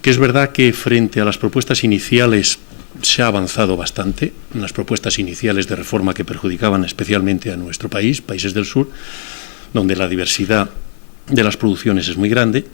que es verdad que frente a las propuestas iniciales se ha avanzado bastante en las propuestas iniciales de reforma que perjudicaban especialmente a nuestro país, países del sur, donde la diversidad de las producciones es muy grande,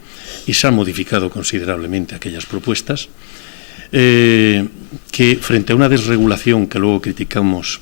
y se han modificado considerablemente aquellas propuestas, que frente a una desregulación que luego criticamos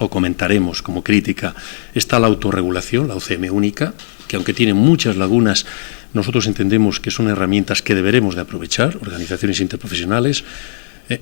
o comentaremos como crítica, está la autorregulación, la OCM única, que aunque tiene muchas lagunas, nosotros entendemos que son herramientas que deberemos de aprovechar, organizaciones interprofesionales,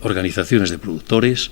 organizaciones de productores,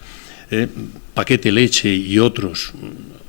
paquete leche y otros,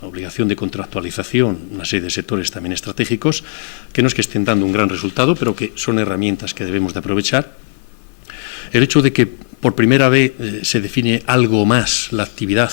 obligación de contractualización, una serie de sectores también estratégicos, que no es que estén dando un gran resultado, pero que son herramientas que debemos de aprovechar. El hecho de que por primera vez se define algo más la actividad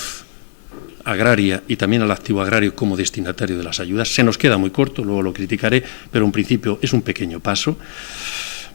agraria y también al activo agrario como destinatario de las ayudas, se nos queda muy corto, luego lo criticaré, pero en principio es un pequeño paso.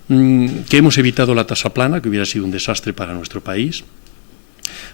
Que hemos evitado la tasa plana, que hubiera sido un desastre para nuestro país,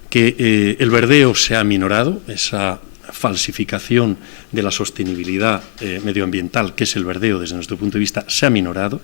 que el verdeo se ha minorado, esa falsificación de la sostenibilidad medioambiental, que es el verdeo desde nuestro punto de vista, se ha minorado,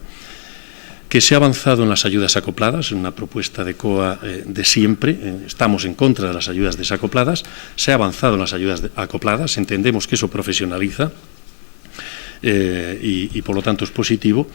que se ha avanzado en las ayudas acopladas, en una propuesta de COA de siempre, estamos en contra de las ayudas desacopladas, se ha avanzado en las ayudas acopladas, entendemos que eso profesionaliza y por lo tanto es positivo,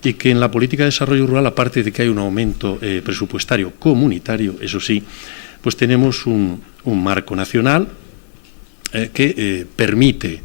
y que en la política de desarrollo rural, aparte de que hay un aumento presupuestario comunitario, eso sí, pues tenemos un marco nacional que permite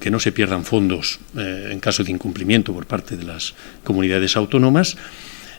que no se pierdan fondos en caso de incumplimiento por parte de las comunidades autónomas,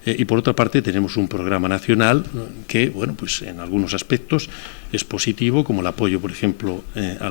y por otra parte tenemos un programa nacional que, bueno, pues en algunos aspectos es positivo, como el apoyo, por ejemplo, a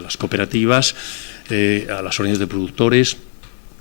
las cooperativas, a las organizaciones de productores,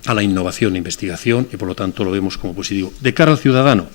a la innovación e investigación, y por lo tanto lo vemos como positivo. De cara al ciudadano,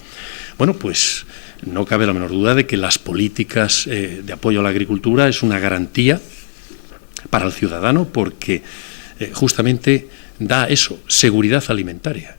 bueno, pues no cabe la menor duda de que las políticas de apoyo a la agricultura es una garantía para el ciudadano, porque justamente da eso, seguridad alimentaria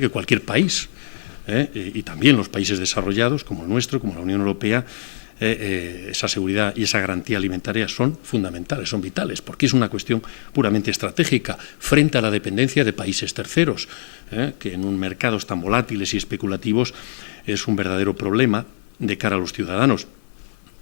que cualquier país, y también los países desarrollados como el nuestro, como la Unión Europea, esa seguridad y esa garantía alimentaria son fundamentales, son vitales, porque es una cuestión puramente estratégica frente a la dependencia de países terceros, que en un mercados tan volátiles y especulativos es un verdadero problema de cara a los ciudadanos.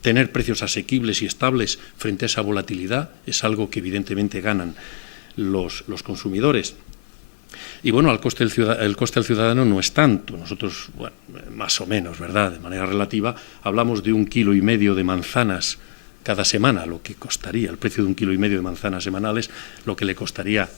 Tener precios asequibles y estables frente a esa volatilidad es algo que evidentemente ganan los consumidores. Y bueno, el coste al ciudadano no es tanto. Nosotros, bueno, más o menos, ¿verdad?, de manera relativa, hablamos de 1,5 kilos de manzanas cada semana, lo que costaría, el precio de 1,5 kilos de manzanas semanales, lo que le costaría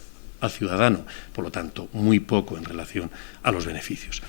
al ciudadano, por lo tanto, muy poco en relación a los beneficios.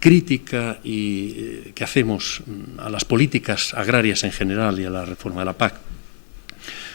Crítica que hacemos a las políticas agrarias en general y a la reforma de la PAC.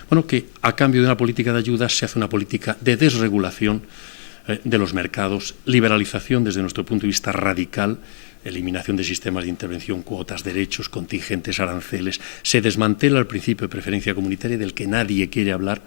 Bueno, que a cambio de una política de ayudas se hace una política de desregulación de los mercados, liberalización desde nuestro punto de vista radical, eliminación de sistemas de intervención, cuotas, derechos, contingentes, aranceles. Se desmantela el principio de preferencia comunitaria del que nadie quiere hablar,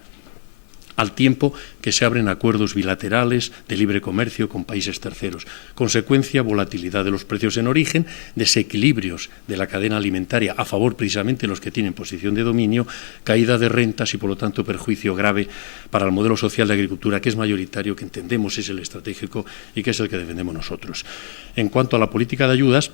al tiempo que se abren acuerdos bilaterales de libre comercio con países terceros. Consecuencia, volatilidad de los precios en origen, desequilibrios de la cadena alimentaria a favor precisamente de los que tienen posición de dominio, caída de rentas y, por lo tanto, perjuicio grave para el modelo social de agricultura, que es mayoritario, que entendemos es el estratégico y que es el que defendemos nosotros. En cuanto a la política de ayudas,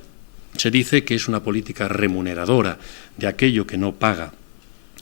se dice que es una política remuneradora de aquello que no paga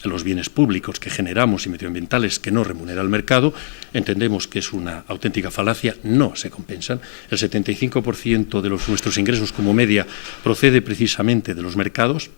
los bienes públicos que generamos y medioambientales que no remunera el mercado. Entendemos que es una auténtica falacia, no se compensan. El 75% de nuestros ingresos como media procede precisamente de los mercados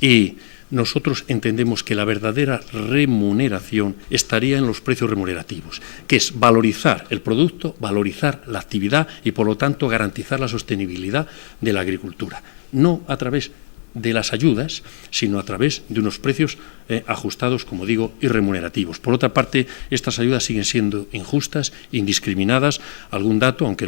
y nosotros entendemos que la verdadera remuneración estaría en los precios remunerativos, que es valorizar el producto, valorizar la actividad y, por lo tanto, garantizar la sostenibilidad de la agricultura, no a través de las ayudas, sino a través de unos precios ajustados, como digo, y remunerativos. Por otra parte, estas ayudas siguen siendo injustas, indiscriminadas. Algún dato, aunque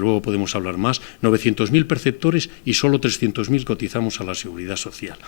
luego podemos hablar más, 900.000 perceptores y solo 300.000 cotizamos a la Seguridad Social.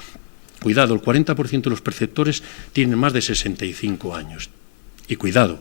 Cuidado, el 40% de los perceptores tienen más de 65 años. Y cuidado,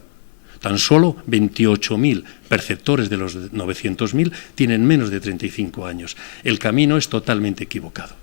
tan solo 28.000 perceptores de los 900.000 tienen menos de 35 años. El camino es totalmente equivocado.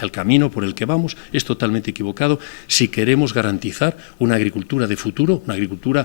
El camino por el que vamos es totalmente equivocado si queremos garantizar una agricultura de futuro, una agricultura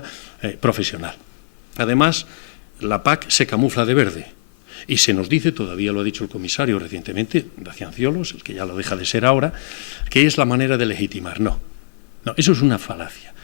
profesional. Además, la PAC se camufla de verde y se nos dice, todavía lo ha dicho el comisario recientemente, Dacian Ciolos, el que ya lo deja de ser ahora, que es la manera de legitimar. No, eso es una falacia.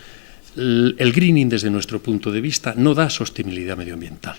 El greening, desde nuestro punto de vista, no da sostenibilidad medioambiental.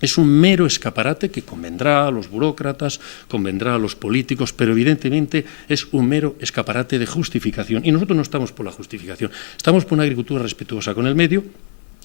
Es un mero escaparate que convendrá a los burócratas, convendrá a los políticos, pero evidentemente es un mero escaparate de justificación. Y nosotros no estamos por la justificación, estamos por una agricultura respetuosa con el medio,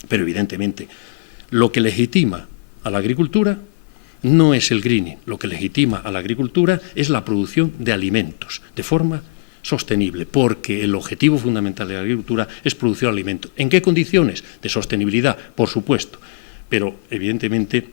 pero evidentemente lo que legitima a la agricultura no es el greening, lo que legitima a la agricultura es la producción de alimentos de forma sostenible, porque el objetivo fundamental de la agricultura es producir alimento. ¿En qué condiciones? De sostenibilidad, por supuesto, pero evidentemente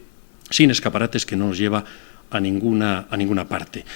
sin escaparates que no nos lleva a ninguna parte.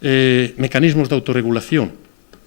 Mecanismos de autorregulación,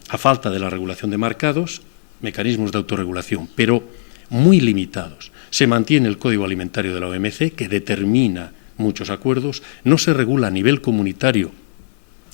a falta de la regulación de mercados, mecanismos de autorregulación, pero muy limitados. Se mantiene el Código Alimentario de la OMC, que determina muchos acuerdos, no se regula a nivel comunitario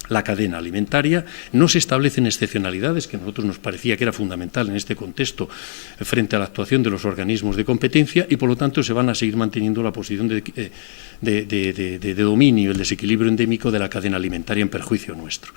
la cadena alimentaria, no se establecen excepcionalidades, que a nosotros nos parecía que era fundamental en este contexto frente a la actuación de los organismos de competencia y, por lo tanto, se van a seguir manteniendo la posición de dominio, el desequilibrio endémico de la cadena alimentaria en perjuicio nuestro.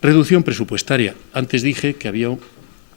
Reducción presupuestaria. Antes dije que había,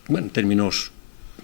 en términos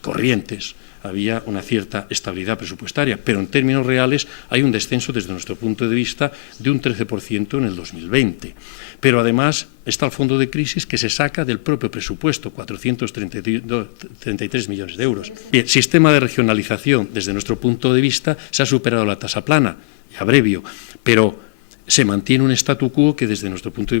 corrientes, había una cierta estabilidad presupuestaria, pero en términos reales hay un descenso desde nuestro punto de vista de un 13% en el 2020. Pero además está el fondo de crisis que se saca del propio presupuesto, 433 millones de euros. Bien, sistema de regionalización, desde nuestro punto de vista se ha superado la tasa plana, y abrevio, pero se mantiene un statu quo que desde nuestro punto de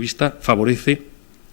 vista favorece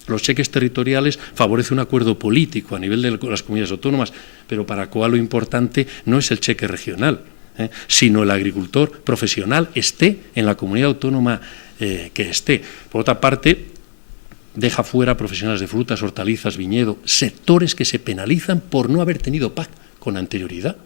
los cheques territoriales, favorece un acuerdo político a nivel de las comunidades autónomas, pero para la cual lo importante no es el cheque regional, sino el agricultor profesional esté en la comunidad autónoma que esté. Por otra parte, deja fuera profesionales de frutas, hortalizas, viñedo, sectores que se penalizan por no haber tenido PAC con anterioridad.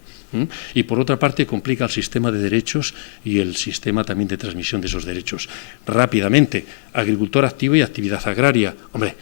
Y por otra parte complica el sistema de derechos y el sistema también de transmisión de esos derechos. Rápidamente, agricultor activo y actividad agraria. Hombre,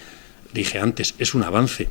dije antes, es un avance,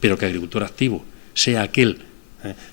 pero que agricultor activo sea aquel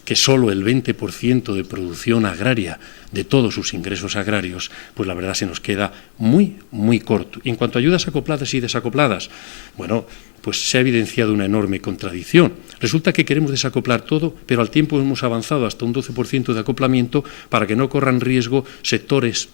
que solo el 20% de producción agraria de todos sus ingresos agrarios, pues la verdad se nos queda muy, muy corto. Y en cuanto a ayudas acopladas y desacopladas, bueno, pues se ha evidenciado una enorme contradicción. Resulta que queremos desacoplar todo, pero al tiempo hemos avanzado hasta un 12% de acoplamiento para que no corran riesgo sectores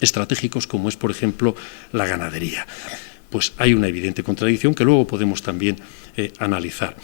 estratégicos como es, por ejemplo, la ganadería. Pues hay una evidente contradicción que luego podemos también analizar.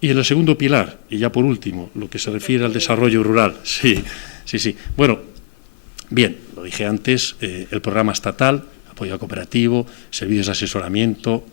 Y en el segundo pilar, y ya por último, lo que se refiere al desarrollo rural. Sí. Bueno, bien, lo dije antes, el programa estatal, apoyo cooperativo, servicios de asesoramiento,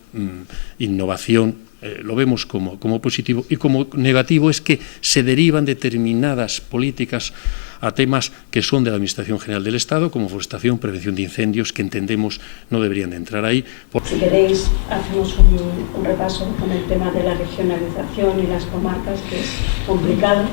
innovación, lo vemos como positivo, y como negativo es que se derivan determinadas políticas a temas que son de la Administración General del Estado, como forestación, prevención de incendios, que entendemos no deberían de entrar ahí. Si queréis, hacemos un repaso con el tema de la regionalización y las comarcas, que es complicado.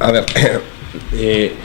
A ver,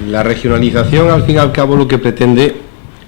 la regionalización, al fin y al cabo, lo que pretende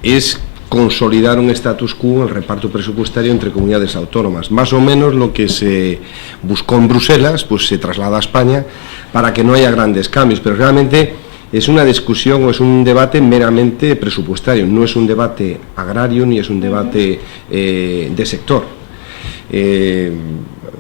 es consolidar un status quo en el reparto presupuestario entre comunidades autónomas. Más o menos lo que se buscó en Bruselas, pues se traslada a España para que no haya grandes cambios, pero realmente es una discusión o es un debate meramente presupuestario, no es un debate agrario ni es un debate de sector.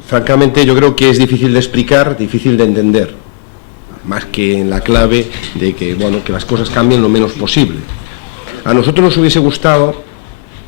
Francamente, yo creo que es difícil de explicar, difícil de entender, más que en la clave de que, bueno, que las cosas cambien lo menos posible. A nosotros nos hubiese gustado,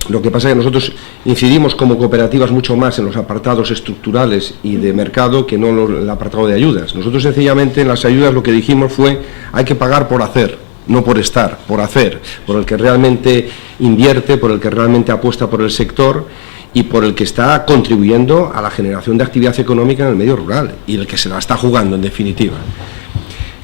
lo que pasa es que nosotros incidimos como cooperativas mucho más en los apartados estructurales y de mercado que no en el apartado de ayudas. Nosotros sencillamente en las ayudas lo que dijimos fue hay que pagar por hacer, no por estar, por hacer, por el que realmente invierte, por el que realmente apuesta por el sector y por el que está contribuyendo a la generación de actividad económica en el medio rural y el que se la está jugando en definitiva.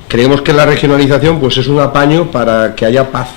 Creemos que la regionalización pues es un apaño para que haya paz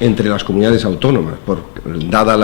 entre las comunidades autónomas, dada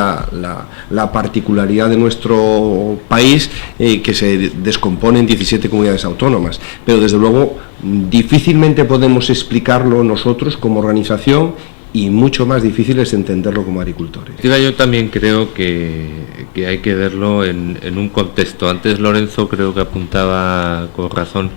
la particularidad de nuestro país, que se descompone en 17 comunidades autónomas. Pero desde luego difícilmente podemos explicarlo nosotros como organización y mucho más difícil es entenderlo como agricultores. Yo también creo que hay que verlo en un contexto. Antes Lorenzo creo que apuntaba con razón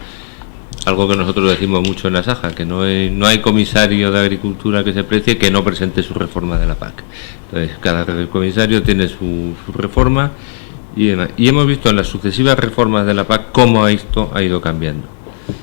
algo que nosotros decimos mucho en Asaja, que no hay comisario de Agricultura que se precie que no presente su reforma de la PAC. Entonces, cada comisario tiene su reforma y hemos visto en las sucesivas reformas de la PAC cómo esto ha ido cambiando.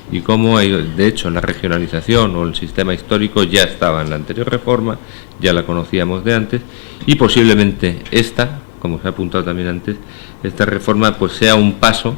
Y cómo ha ido, de hecho, la regionalización o el sistema histórico ya estaba en la anterior reforma, ya la conocíamos de antes, y posiblemente esta, como se ha apuntado también antes, esta reforma pues sea un paso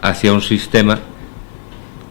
hacia un sistema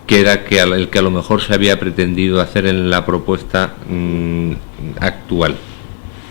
que era el que a lo mejor se había pretendido hacer en la propuesta actual.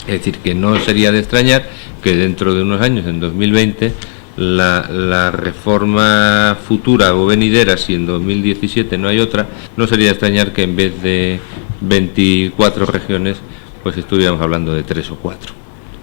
Es decir, que no sería de extrañar que dentro de unos años, en 2020, la reforma futura o venidera, si en 2017 no hay otra, no sería de extrañar que en vez de 24 regiones, pues estuviéramos hablando de 3 o 4.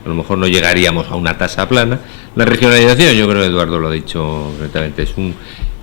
A lo mejor no llegaríamos a una tasa plana. La regionalización, yo creo que Eduardo lo ha dicho correctamente,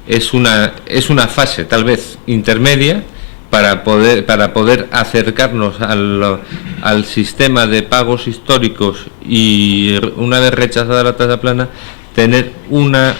es una fase tal vez intermedia para poder acercarnos al sistema de pagos históricos y, una vez rechazada la tasa plana, tener una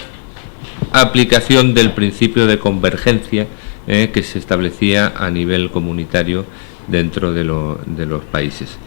aplicación del principio de convergencia que se establecía a nivel comunitario dentro de los países.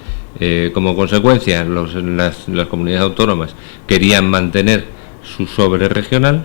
Como consecuencia, las comunidades autónomas querían mantener su sobre regional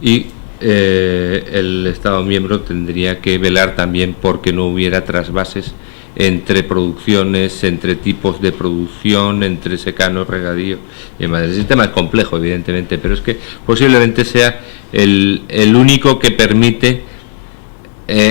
y el Estado miembro tendría que velar también porque no hubiera trasvases entre producciones, entre tipos de producción, entre secano, regadío y demás. El sistema es complejo, evidentemente, pero es que posiblemente sea el único que permite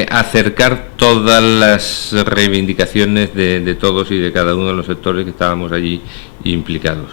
acercar todas las reivindicaciones de todos y de cada uno de los sectores que estábamos allí implicados.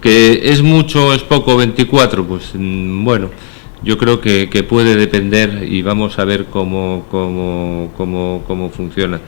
¿Que es mucho o es poco 24? Pues bueno, yo creo que puede depender y vamos a ver cómo funciona.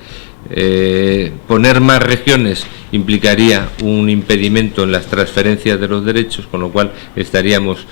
Poner más regiones implicaría un impedimento en las transferencias de los derechos, con lo cual estaríamos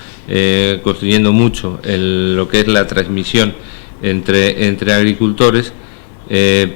construyendo mucho lo que es la transmisión entre agricultores.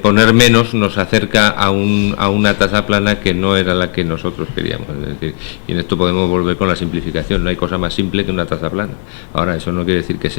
Poner menos nos acerca a una tasa plana que no era la que nosotros queríamos. Es decir, y en esto podemos volver con la simplificación. No hay cosa más simple que una tasa plana. Ahora, eso no quiere decir que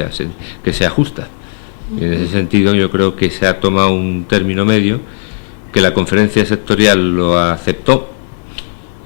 sea justa. Y en ese sentido, yo creo que se ha tomado un término medio, que la conferencia sectorial lo aceptó,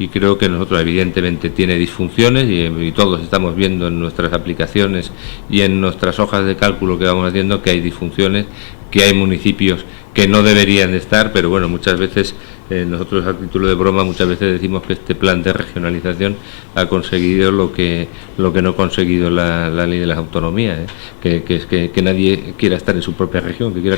y creo que nosotros evidentemente tiene disfunciones y todos estamos viendo en nuestras aplicaciones y en nuestras hojas de cálculo que vamos haciendo que hay disfunciones, que hay municipios que no deberían de estar, pero bueno, muchas veces nosotros a título de broma muchas veces decimos que este plan de regionalización ha conseguido lo que no ha conseguido la ley de las autonomías, que es que nadie quiera estar en su propia región, que quiera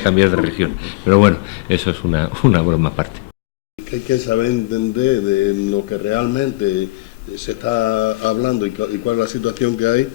cambiar de región, pero bueno, eso es una broma aparte. Hay que saber entender de lo que realmente se está hablando y cuál es la situación que hay,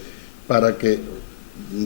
para que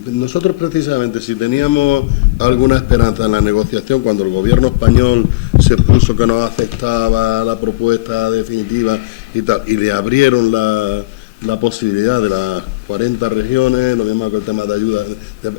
nosotros precisamente, si teníamos alguna esperanza en la negociación, cuando el gobierno español se puso que no aceptaba la propuesta definitiva y tal, y le abrieron la posibilidad de las 40 regiones, lo mismo que el tema de ayudas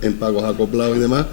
en pagos acoplados y demás,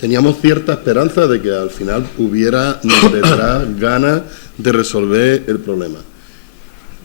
teníamos cierta esperanza de que al final hubiera detrás ganas de resolver el problema.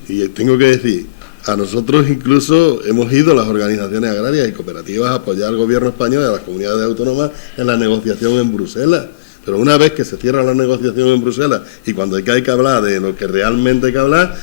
Y tengo que decir, a nosotros incluso hemos ido las organizaciones agrarias y cooperativas a apoyar al gobierno español y a las comunidades autónomas en la negociación en Bruselas. Pero una vez que se cierra la negociación en Bruselas y cuando hay que hablar de lo que realmente hay que hablar,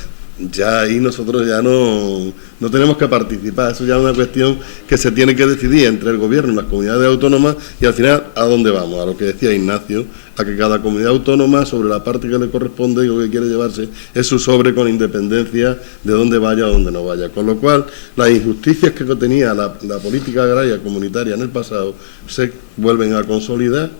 ya ahí nosotros ya no tenemos que participar. Eso ya es una cuestión que se tiene que decidir entre el gobierno y las comunidades autónomas, y al final, ¿a dónde vamos? A lo que decía Ignacio, a que cada comunidad autónoma, sobre la parte que le corresponde y lo que quiere llevarse, es su sobre, con independencia de dónde vaya o dónde no vaya. Con lo cual, las injusticias que tenía la política agraria comunitaria en el pasado se vuelven a consolidar,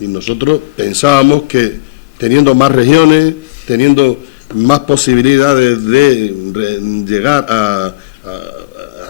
y nosotros pensábamos que teniendo más regiones, teniendo más posibilidades de llegar a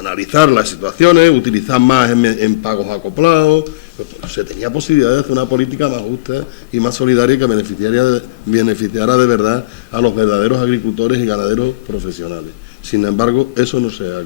analizar las situaciones, utilizar más en pagos acoplados, se tenía posibilidad de hacer una política más justa y más solidaria que beneficiara de verdad a los verdaderos agricultores y ganaderos profesionales. Sin embargo, eso no se ha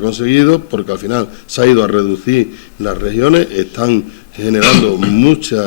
conseguido porque al final se ha ido a reducir las regiones, están generando mucha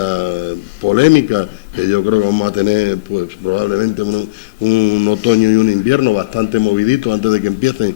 polémica, que yo creo que vamos a tener pues probablemente un otoño y un invierno bastante movidito antes de que empiecen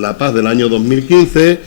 la paz del año 2015,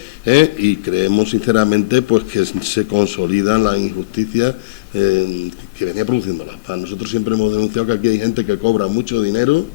y creemos sinceramente pues que se consolidan las injusticias que venía produciendo la paz. Nosotros siempre hemos denunciado que aquí hay gente que cobra mucho dinero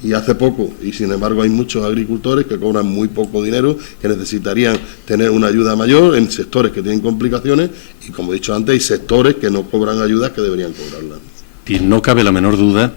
y hace poco, y sin embargo hay muchos agricultores que cobran muy poco dinero, que necesitarían tener una ayuda mayor en sectores que tienen complicaciones, y como he dicho antes, hay sectores que no cobran ayudas que deberían cobrarlas. Y no cabe la menor duda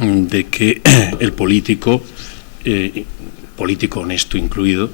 de que el político honesto incluido,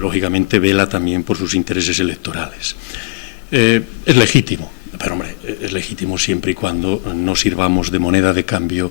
lógicamente vela también por sus intereses electorales. Es legítimo, pero hombre, es legítimo siempre y cuando no sirvamos de moneda de cambio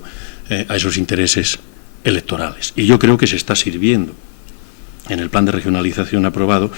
a esos intereses electorales. Y yo creo que se está sirviendo en el plan de regionalización aprobado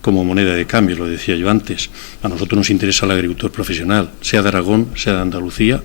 como moneda de cambio, lo decía yo antes. A nosotros nos interesa el agricultor profesional, sea de Aragón, sea de Andalucía,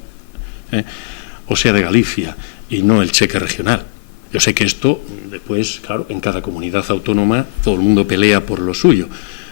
o sea de Galicia, y no el cheque regional. Yo sé que esto, después, claro, en cada comunidad autónoma todo el mundo pelea por lo suyo,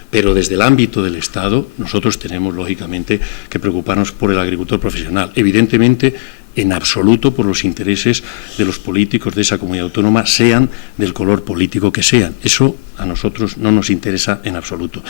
pero desde el ámbito del Estado nosotros tenemos, lógicamente, que preocuparnos por el agricultor profesional. Evidentemente, en absoluto por los intereses de los políticos de esa comunidad autónoma, sean del color político que sean. Eso a nosotros no nos interesa en absoluto.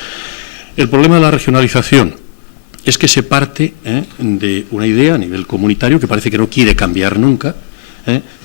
El problema de la regionalización es que se parte de una idea a nivel comunitario que parece que no quiere cambiar nunca,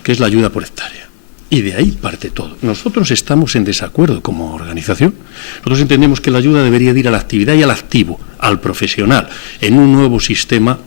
que es la ayuda por hectárea. Y de ahí parte todo. Nosotros estamos en desacuerdo como organización. Nosotros entendemos que la ayuda debería ir a la actividad y al activo, al profesional, en un nuevo sistema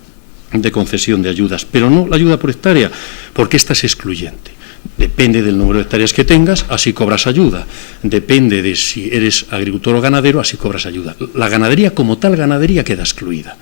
de concesión de ayudas, pero no la ayuda por hectárea, porque esta es excluyente. Depende del número de hectáreas que tengas, así cobras ayuda. Depende de si eres agricultor o ganadero, así cobras ayuda. La ganadería como tal ganadería queda excluida.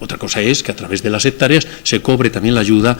Otra cosa es que a través de las hectáreas se cobre también la ayuda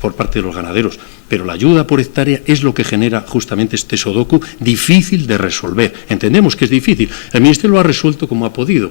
por parte de los ganaderos, pero la ayuda por hectárea es lo que genera justamente este sudoku difícil de resolver. Entendemos que es difícil, el Ministerio lo ha resuelto como ha podido,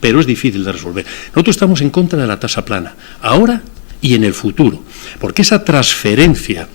pero es difícil de resolver. Nosotros estamos en contra de la tasa plana, ahora y en el futuro, porque esa transferencia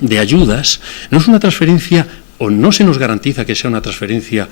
de ayudas no es una transferencia, o no se nos garantiza que sea una transferencia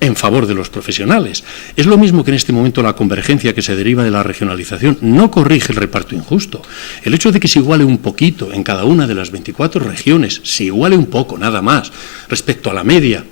en favor de los profesionales. Es lo mismo que en este momento la convergencia que se deriva de la regionalización no corrige el reparto injusto. El hecho de que se iguale un poquito en cada una de las 24 regiones, se iguale un poco, nada más, respecto a la media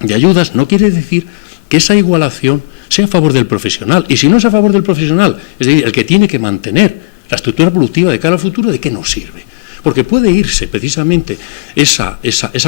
de ayudas, no quiere decir que esa igualación sea a favor del profesional. Y si no es a favor del profesional, es decir, el que tiene que mantener La estructura productiva de cara al futuro, ¿de qué nos sirve? Porque puede irse precisamente esa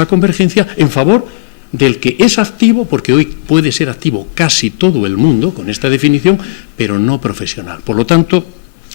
convergencia en favor del que es activo, porque hoy puede ser activo casi todo el mundo con esta definición, pero no profesional. Por lo tanto,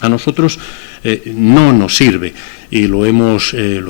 a nosotros no nos sirve, y lo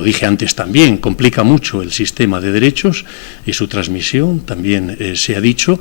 dije antes también, complica mucho el sistema de derechos y su transmisión, también se ha dicho,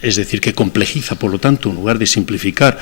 es decir, que complejiza, por lo tanto, en lugar de simplificar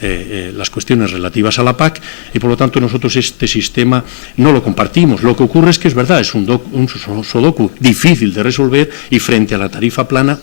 las cuestiones relativas a la PAC, y por lo tanto nosotros este sistema no lo compartimos. Lo que ocurre es que es verdad, es un sudoku difícil de resolver, y frente a la tarifa plana,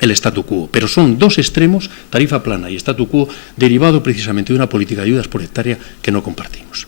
el statu quo, pero son dos extremos, tarifa plana y statu quo, derivado precisamente de una política de ayudas por hectárea que no compartimos.